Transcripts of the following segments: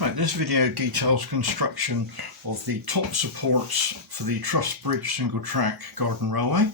Right, this video details construction of the top supports for the truss bridge single track garden railway.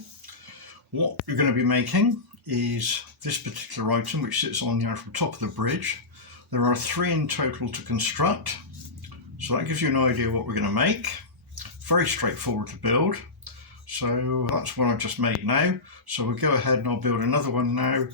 What you're going to be making is this particular item, which sits on the actual top of the bridge. There are 3 in total to construct, so that gives you an idea what we're going to make. Very straightforward to build. So that's what I've just made now. So we'll go ahead and I'll build another one now,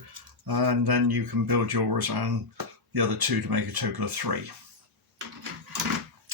and then you can build yours and the other 2 to make a total of 3.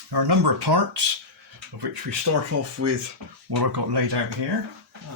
There are a number of parts, of which we start off with what I've got laid out here.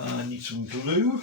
I need some glue.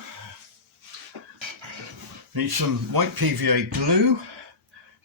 Need some white PVA glue.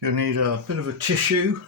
You'll need a bit of a tissue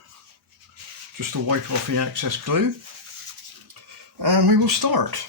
just to wipe off the excess glue. And we will start.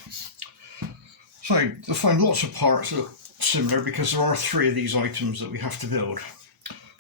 So you'll find lots of parts that are similar because there are 3 of these items that we have to build.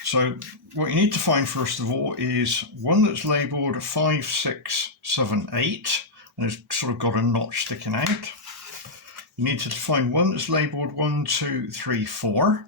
So what you need to find first of all is one that's labelled 5, 6, 7, 8 and it's sort of got a notch sticking out. You need to find one that's labelled 1, 2, 3, 4.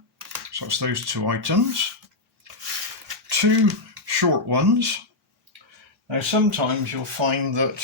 So that's those 2 items. 2 short ones. Now sometimes you'll find that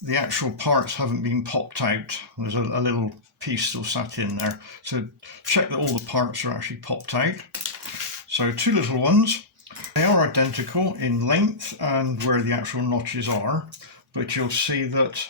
the actual parts haven't been popped out. There's a little piece still sat in there. So check that all the parts are actually popped out. So 2 little ones. They are identical in length and where the actual notches are, but you'll see that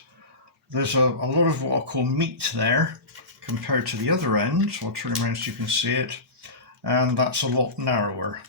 there's a lot of what I'll call meat there compared to the other end. So I'll turn around so you can see it, and that's a lot narrower.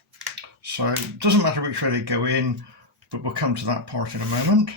So it doesn't matter which way they go in, but we'll come to that part in a moment.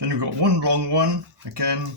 Then you've got 1 long one, again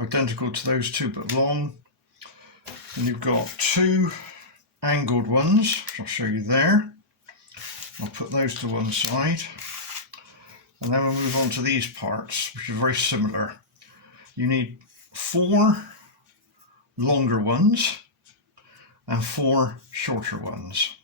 identical to those 2 but long. And you've got 2 angled ones, which I'll show you there. I'll put those to one side. And then we'll move on to these parts, which are very similar. You need 4 longer ones and 4 shorter ones.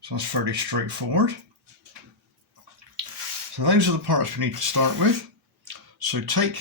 So that's fairly straightforward. So those are the parts we need to start with. So take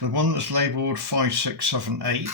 the one that's labelled 5, 6, 7, 8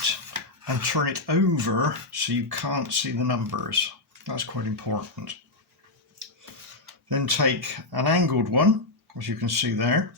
and turn it over so you can't see the numbers. That's quite important. Then take an angled one, as you can see there.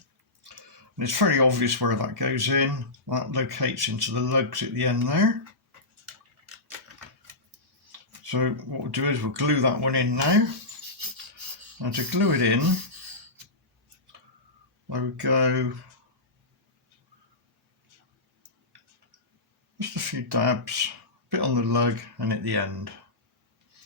And it's very obvious where that goes in. That locates into the lugs at the end there. So what we'll do is we'll glue that one in now. And to glue it in, I would go just a few dabs, a bit on the lug and at the end.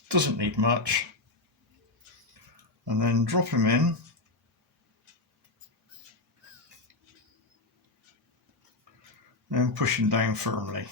Doesn't need much. And then drop them in. And push them down firmly.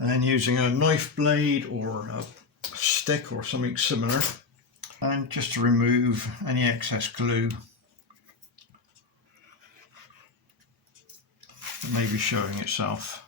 And then using a knife blade or a stick or something similar, and just to remove any excess glue that may be showing itself.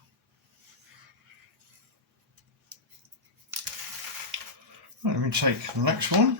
Right, let me take the next one,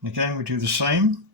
and again we do the same.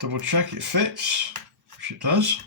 Double check it fits, which it does.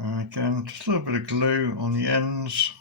And again, just a little bit of glue on the ends,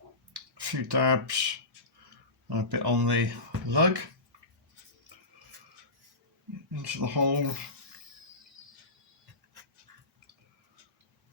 a few dabs, and a bit on the lug, into the hole,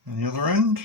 and the other end.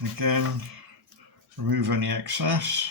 And again, remove any excess,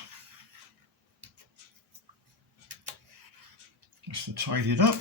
just to tidy it up.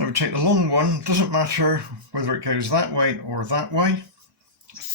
I would take the long one, doesn't matter whether it goes that way or that way.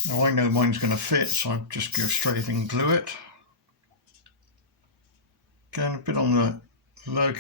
Now I know mine's going to fit, so I just go straight and glue it. Again, a bit on the lug.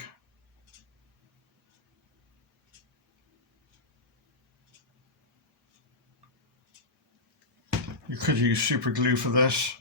You could use super glue for this,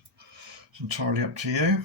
it's entirely up to you.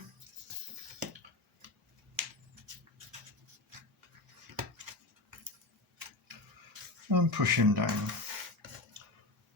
And push him down.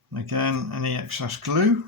And again, any excess glue.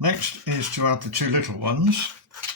Next is to add the two little ones.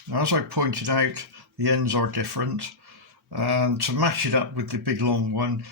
Now, as I pointed out, the ends are different, and to match it up with the big long one,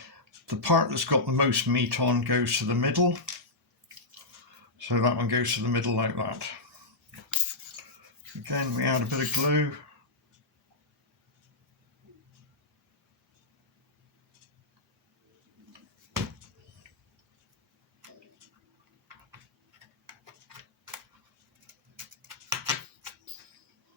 the part that's got the most meat on goes to the middle. So that one goes to the middle like that. Again, we add a bit of glue.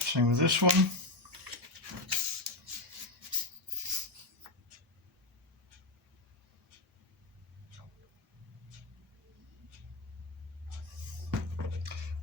Same with this one.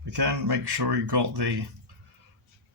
Again, make sure you've got the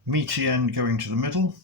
meaty end going to the middle.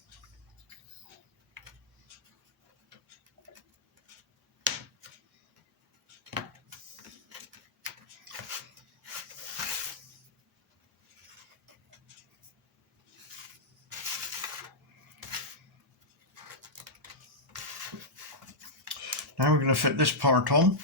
Now we're going to fit this part on.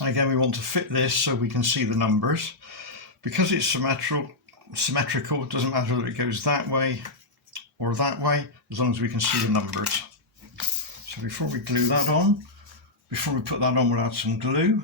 And again, we want to fit this so we can see the numbers. Because it's symmetrical, it doesn't matter whether it goes that way or that way, as long as we can see the numbers. So before we glue that on, before we put that on, we'll add some glue.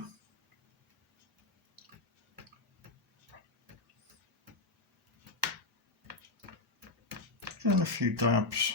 And a few dabs.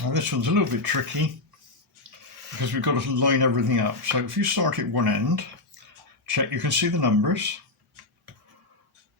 Now this one's a little bit tricky because we've got to line everything up. So if you start at one end, check you can see the numbers,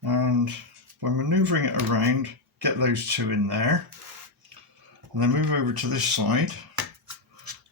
and when manoeuvring it around, get those two in there, and then move over to this side,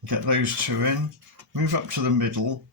get those two in, move up to the middle,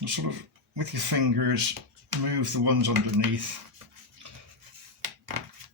and sort of with your fingers move the ones underneath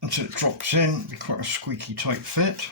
until it drops in. It'll be quite a squeaky tight fit.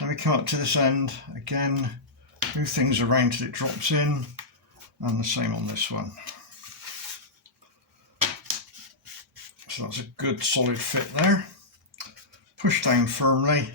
Now we come up to this end, again, move things around till it drops in, and the same on this one. So that's a good solid fit there. Push down firmly.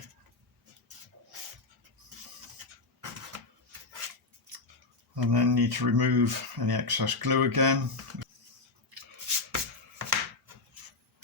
And then need to remove any excess glue again.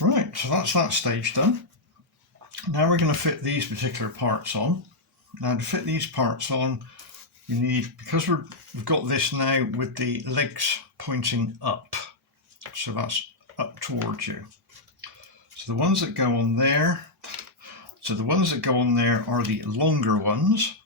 Right, so that's that stage done. Now we're going to fit these particular parts on. Now to fit these parts on, you need, because we've got this now with the legs pointing up, so that's up towards you. So the ones that go on there, are the longer ones.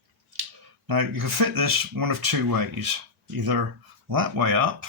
Now you can fit this one of two ways, either that way up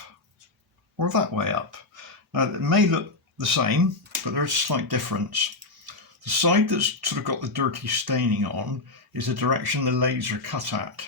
or that way up. Now it may look the same, but there's a slight difference. The side that's sort of got the dirty staining on is the direction the laser cut at.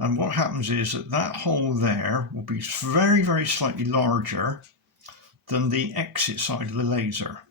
And what happens is that hole there will be very, very slightly larger than the exit side of the laser.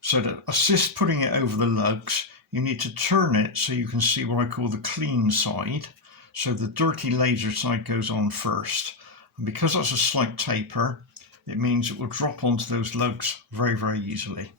So to assist putting it over the lugs, you need to turn it so you can see what I call the clean side. So the dirty laser side goes on first. And because that's a slight taper, it means it will drop onto those lugs very, very easily.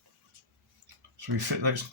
So we fit those.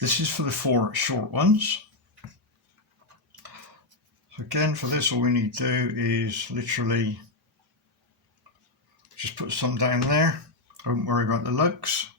This is for the 4 short ones. So again, for this, all we need to do is literally just put some down there. Don't worry about the lugs.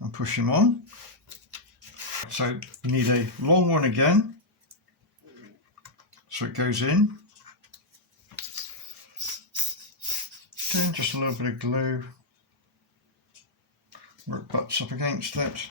And push them on. So you need a long one again. So it goes in. Again, just a little bit of glue where it butts up against it.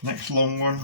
Next long one.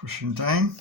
Pushing down.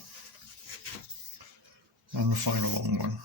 And the final long one.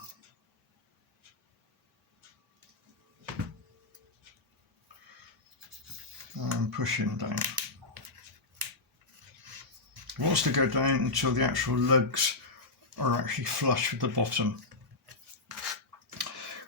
And pushing down. It wants to go down until the actual lugs are actually flush with the bottom.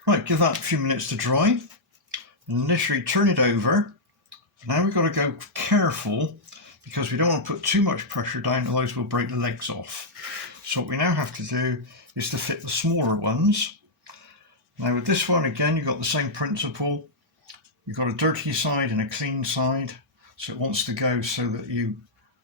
Right, give that a few minutes to dry. And initially turn it over. Now we've got to go careful because we don't want to put too much pressure down, otherwise we'll break the legs off. So what we now have to do is to fit the smaller ones. Now with this one, again, you've got the same principle. You've got a dirty side and a clean side. So it wants to go so that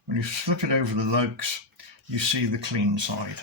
when you flip it over the lugs, you see the clean side.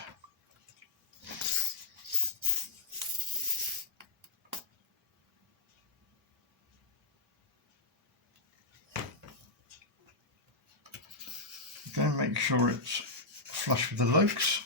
Again, make sure it's flush with the lugs.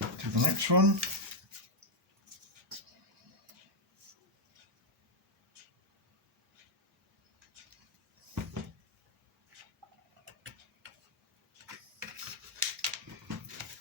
Do the next one.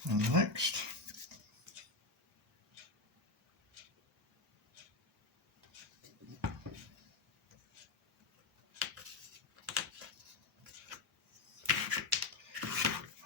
And the next.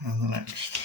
And the next.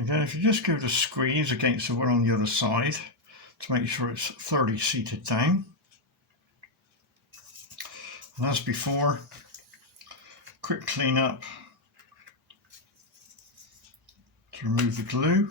Again, if you just give it a squeeze against the one on the other side to make sure it's thoroughly seated down. And as before, quick clean up to remove the glue.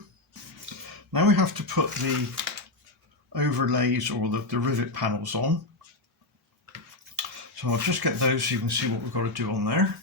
Now we have to put the overlays or the rivet panels on. So I'll just get those so you can see what we've got to do on there.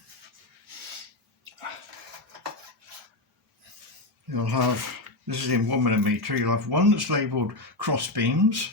You'll have, this is in 1mm, you'll have one that's labelled cross beams,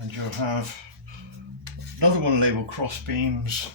and you'll have another one labelled cross beams,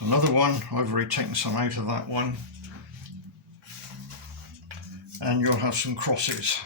another one, I've already taken some out of that one, and you'll have some crosses.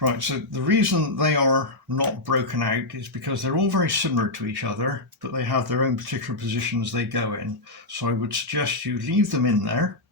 Right, so the reason they are not broken out is because they're all very similar to each other, but they have their own particular positions they go in. So I would suggest you leave them in there,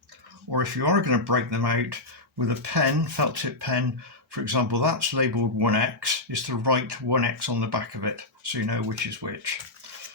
or if you are going to break them out with a pen, felt tip pen, for example, that's labelled 1X, is to write 1X on the back of it, so you know which is which.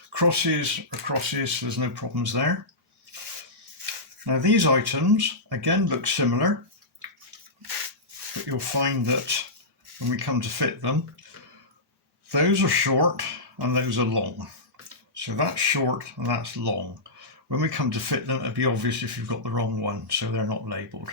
Crosses are crosses, so there's no problems there. Now these items, again, look similar, but you'll find that when we come to fit them, those are short and those are long. So that's short and that's long. When we come to fit them, it'll be obvious if you've got the wrong one, so they're not labelled.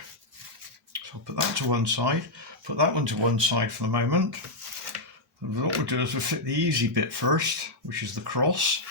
So I'll put that to one side, put that one to one side for the moment. And what we'll do is we'll fit the easy bit first, which is the cross.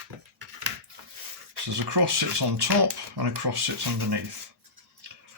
So there's a cross sits on top and a cross sits underneath.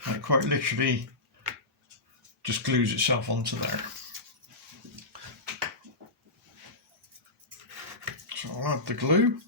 And it quite literally just glues itself onto there. So I'll add the glue.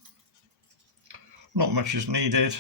Not much is needed.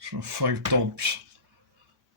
Sort of 5 dobs.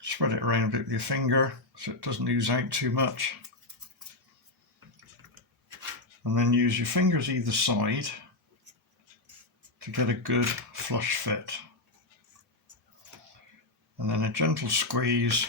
Spread it around a bit with your finger so it doesn't ooze out too much. And then use your fingers either side to get a good flush fit. And then a gentle squeeze.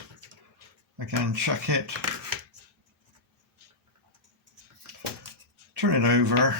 Again, check it. Turn it over,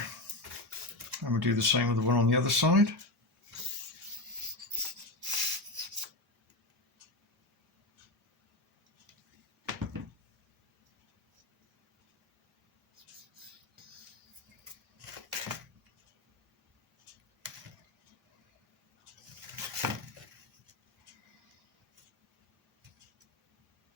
and we'll do the same with the one on the other side.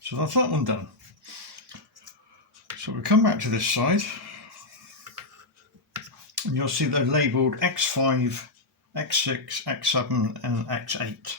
So that's that one done. So we'll come back to this side and you'll see they're labelled X5, X6, X7 and X8.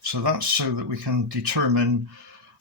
So that's so that we can determine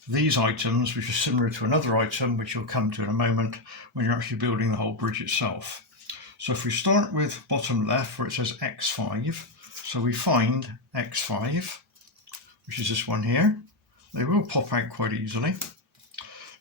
these items, which are similar to another item, which you'll come to in a moment when you're actually building the whole bridge itself. So if we start with bottom left where it says X5, So we find X5, which is this one here. They will pop out quite easily.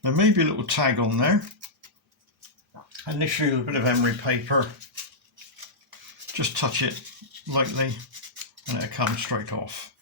There may be a little tag on there. Initially with a bit of emery paper, just touch it lightly and it'll come straight off.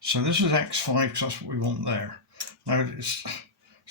So this is X5 because that's what we want there. Now it's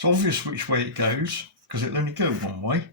obvious which way it goes because it'll only go one way.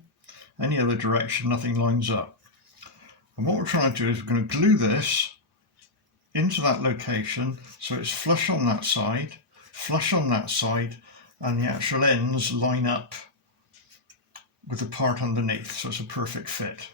Any other direction, nothing lines up. And what we're trying to do is we're going to glue this into that location so it's flush on that side, flush on that side, and the actual ends line up with the part underneath, so it's a perfect fit.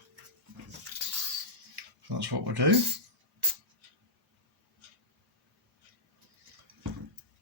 So that's what we'll do.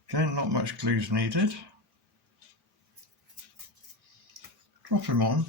Again, not much glue is needed. Drop him on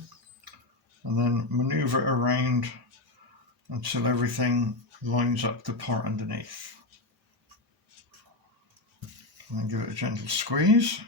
and then manoeuvre it around until everything lines up the part underneath. And then give it a gentle squeeze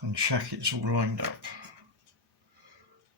and check it's all lined up.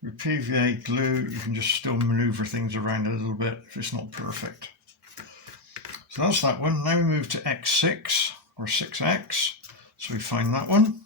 With PVA glue you can just still manoeuvre things around a little bit if it's not perfect. So that's that one. Now we move to X6 or 6X. So we find that one.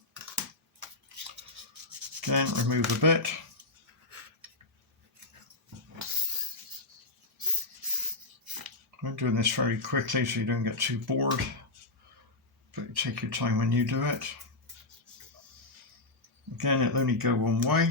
Again, remove the bit. I'm doing this very quickly so you don't get too bored, but take your time when you do it. Again, it'll only go one way.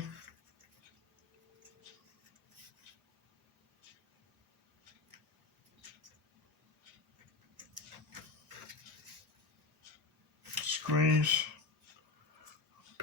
Squeeze.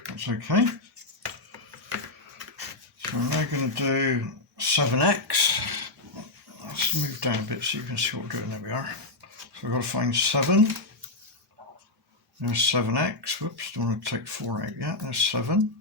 That's okay. So we're now going to do 7X. Let's move down a bit so you can see what we're doing. There we are. So we've got to find 7. There's 7X. Whoops, don't want to take 4 out yet. There's 7.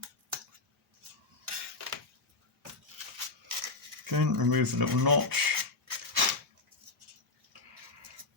Again, remove the little notch.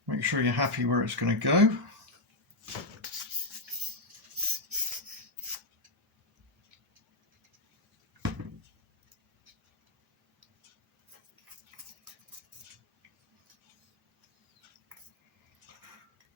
Make sure you're happy where it's going to go.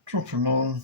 Drop them on.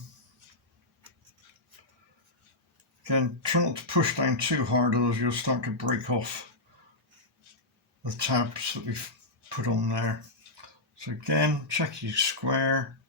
Again, try not to push down too hard, otherwise you'll start to break off the tabs that we've put on there. So again, check your square.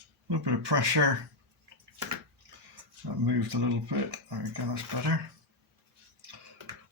A little bit of pressure. That moved a little bit. There we go, that's better.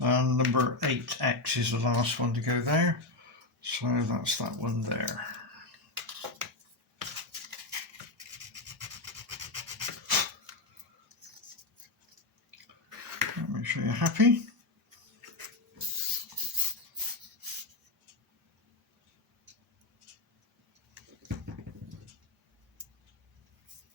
And number 8X is the last one to go there. So that's that one there. Make sure you're happy.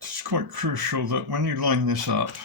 It's quite crucial that when you line this up,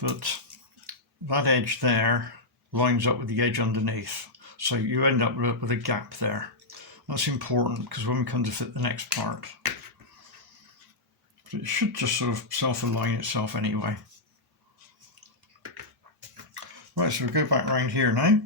that edge there lines up with the edge underneath, so you end up with a gap there. That's important because when we come to fit the next part, it should just sort of self-align itself anyway. Right, so we go back around here now.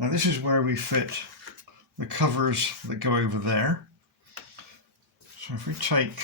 Now this is where we fit the covers that go over there. So if we take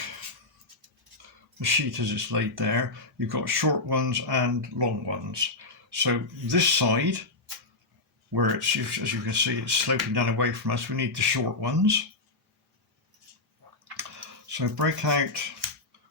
the sheet as it's laid there, you've got short ones and long ones. So this side, where it's, as you can see, it's sloping down away from us, we need the short ones. So break out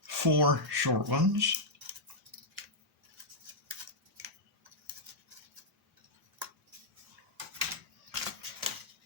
4 short ones.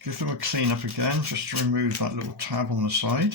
Give them a clean up again, just to remove that little tab on the side.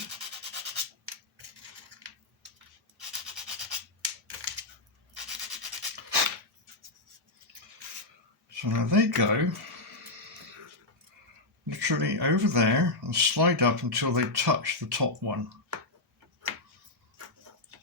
So now they go literally over there and slide up until they touch the top one.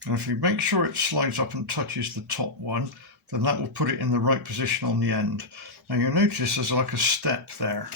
And if you make sure it slides up and touches the top one, then that will put it in the right position on the end. Now you'll notice there's like a step there.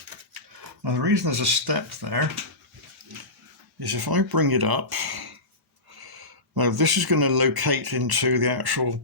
Now the reason there's a step there is if I bring it up, now this is going to locate into the actual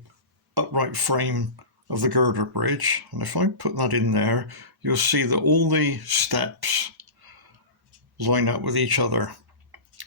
upright frame of the girder bridge, and if I put that in there, you'll see that all the steps line up with each other.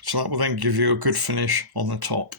So that will then give you a good finish on the top.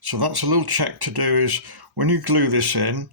So that's a little check to do, is when you glue this in,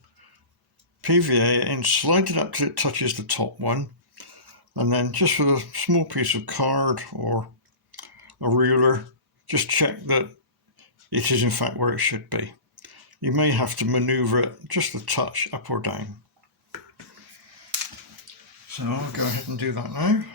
PVA it in, slide it up till it touches the top one, and then just with a small piece of card or a ruler, just check that it is in fact where it should be. You may have to maneuver it just a touch up or down. So I'll go ahead and do that now.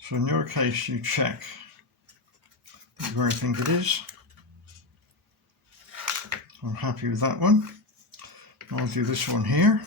So in your case, you check where I think it is. I'm happy with that one. I'll do this one here.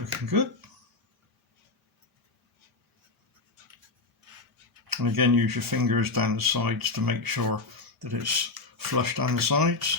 Looking good. And again, use your fingers down the sides to make sure that it's flush down the sides.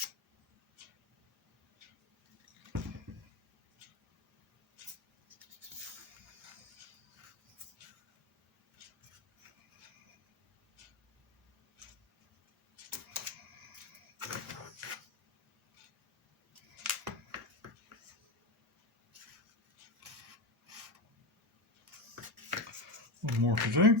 One more to do.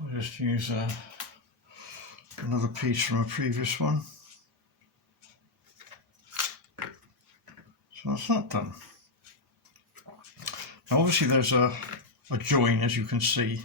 I'll just use another piece from a previous one. So that's that done. Now obviously there's a join, as you can see,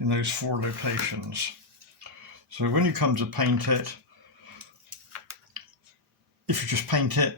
in those 4 locations. So when you come to paint it, if you just paint it,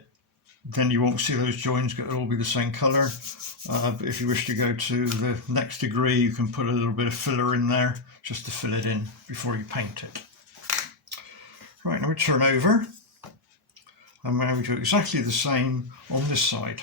then you won't see those joins, it'll all be the same colour. But if you wish to go to the next degree, you can put a little bit of filler in there just to fill it in before you paint it. Right, now we turn over, and now we do exactly the same on this side.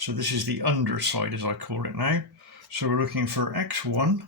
So this is the underside, as I call it now. So we're looking for X1.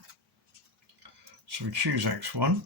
So we choose X1.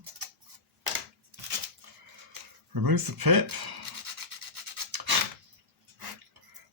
Remove the pip.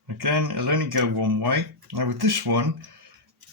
Again, it'll only go one way. Now with this one,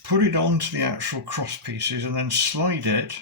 put it onto the actual cross pieces and then slide it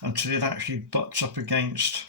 until it actually butts up against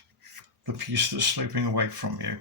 the piece that's sloping away from you.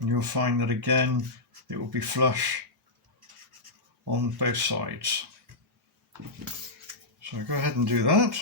And you'll find that again, it will be flush on both sides. So go ahead and do that.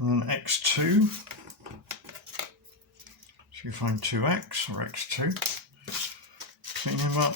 And then X2, so you find 2X or X2, clean him up,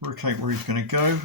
work out where he's going to go.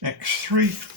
X3,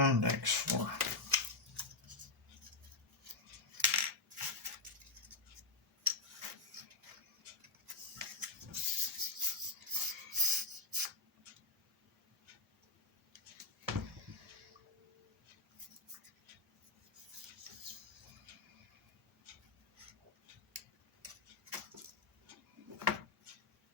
and X4.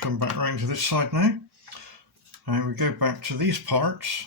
Come back round to this side now, and we go back to these parts.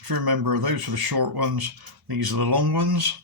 If you remember, those are the short ones, these are the long ones.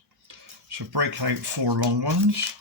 So break out 4 long ones.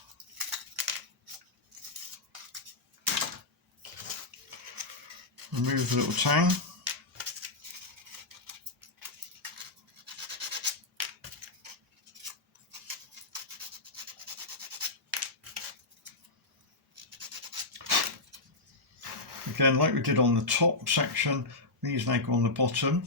Remove the little tang. Again, like we did on the top section, these now go on the bottom.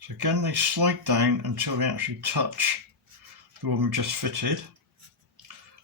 So again, they slide down until they actually touch the one we just fitted.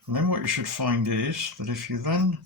And then what you should find is that if you then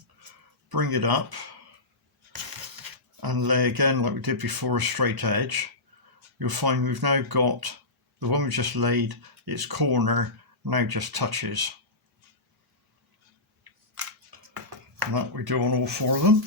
bring it up and lay again like we did before a straight edge, you'll find we've now got the one we just laid, its corner now just touches. And that we do on all 4 of them.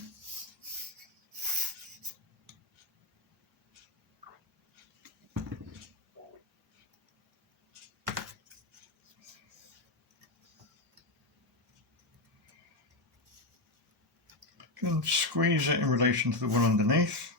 And squeeze it in relation to the one underneath.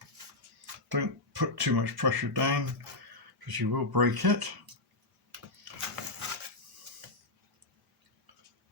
Don't put too much pressure down because you will break it.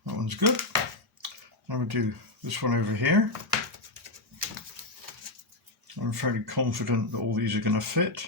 That one's good. Now we'll do this one over here. I'm fairly confident that all these are going to fit.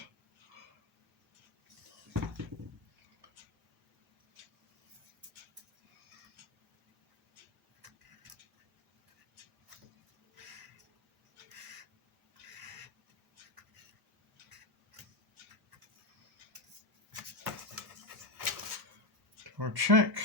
Or check,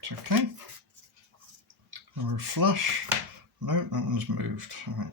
it's okay. Or flush, no, that one's moved. All right.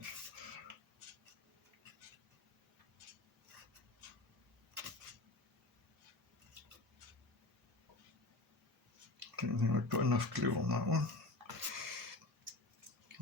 Don't think I've got enough glue on that one.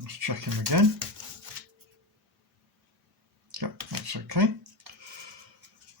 Let's check him again. Yep, that's okay.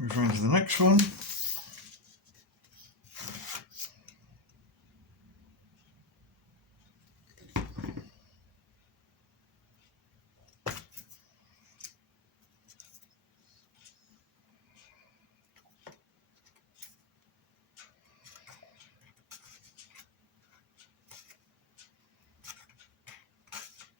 Move on to the next one.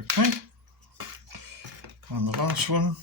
Okay, and the last one.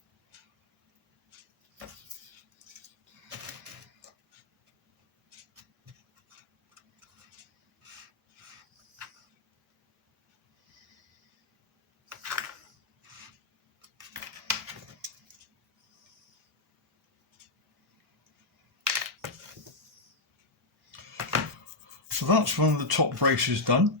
So that's one of the top braces done.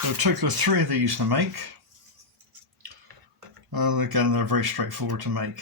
So a total of 3 of these to make. And again, they're very straightforward to make.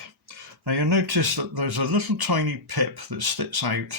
Now you'll notice that there's a little tiny pip that sticks out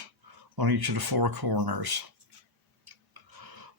on each of the 4 corners.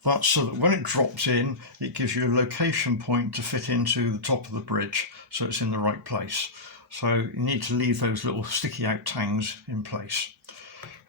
That's so that when it drops in, it gives you a location point to fit into the top of the bridge, so it's in the right place. So you need to leave those little sticky out tangs in place.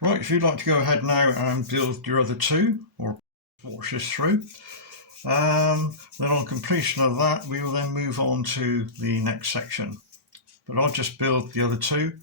Right, if you'd like to go ahead now and build your other 2, or watch this through, then on completion of that we will then move on to the next section. But I'll just build the other 2,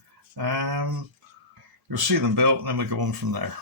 you'll see them built and then we'll go on from there.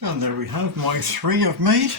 And there we have my 3 I've made. So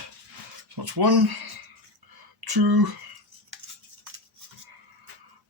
that's 1, 2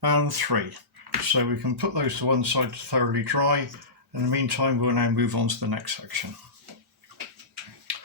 and 3. So we can put those to one side to thoroughly dry. In the meantime, we'll now move on to the next section.